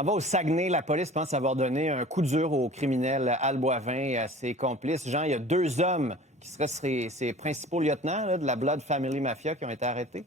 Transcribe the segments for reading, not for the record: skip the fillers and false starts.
On va au Saguenay. La police pense avoir donné un coup dur au criminel Al Boivin et à ses complices. Jean, il y a 2 hommes qui seraient ses principaux lieutenants là, de la Blood Family Mafia qui ont été arrêtés.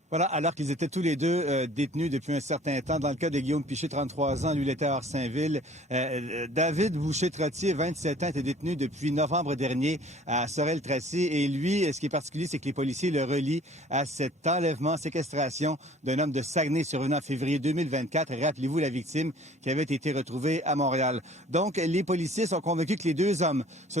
Voilà, alors qu'ils étaient tous les deux détenus depuis un certain temps. Dans le cas de Guillaume Piché, 33 ans, lui, il était à Orsainville. David Boucher-Trottier, 27 ans, était détenu depuis novembre dernier à Sorel-Tracy. Et lui, ce qui est particulier, c'est que les policiers le relient à cet enlèvement, séquestration d'un homme de Saguenay survenu en février 2024. Rappelez-vous la victime qui avait été retrouvée à Montréal. Donc, les policiers sont convaincus que les 2 hommes se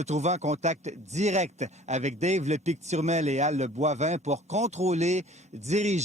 trouvent en contact direct avec Dave Lepic-Turmel et Al Boivin pour contrôler, diriger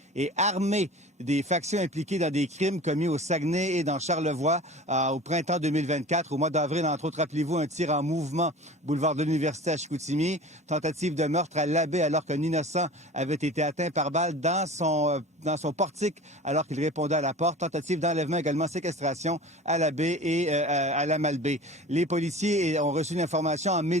et armer des factions impliquées dans des crimes commis au Saguenay et dans Charlevoix au printemps 2024. Au mois d'avril, entre autres, rappelez-vous, un tir en mouvement, boulevard de l'Université à Chicoutimi, tentative de meurtre à l'abbé alors qu'un innocent avait été atteint par balle dans son portique alors qu'il répondait à la porte, tentative d'enlèvement également, séquestration à l'abbé et à la Malbaie. Les policiers ont reçu l'information en mai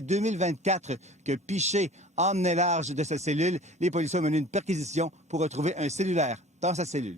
2024 que Piché emmenait large de sa cellule. Les policiers ont mené une perquisition pour retrouver un cellulaire dans sa cellule.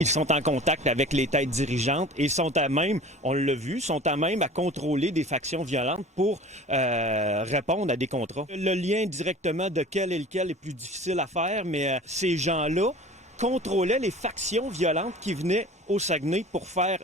Ils sont en contact avec les têtes dirigeantes et sont à même, on l'a vu, sont à même à contrôler des factions violentes pour répondre à des contrats. Le lien directement de quel est lequel est plus difficile à faire, mais ces gens-là contrôlaient les factions violentes qui venaient au Saguenay pour faire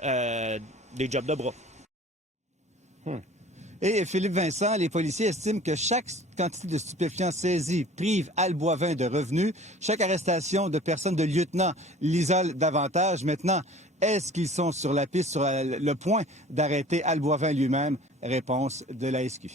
des jobs de bras. Et Philippe Vincent, les policiers estiment que chaque quantité de stupéfiants saisie prive Al Boivin de revenus. Chaque arrestation de personnes de lieutenant l'isole davantage. Maintenant, est-ce qu'ils sont sur la piste, sur le point d'arrêter Al Boivin lui-même? Réponse de la SQ.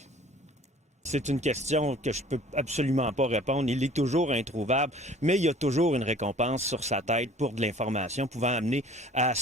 C'est une question que je peux absolument pas répondre. Il est toujours introuvable, mais il y a toujours une récompense sur sa tête pour de l'information pouvant amener à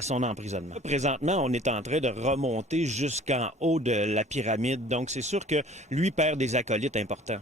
son emprisonnement. Présentement, on est en train de remonter jusqu'en haut de la pyramide, donc c'est sûr que lui perd des acolytes importants.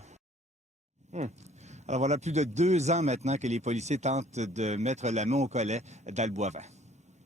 Alors voilà, plus de 2 ans maintenant que les policiers tentent de mettre la main au collet d'Al Boivin.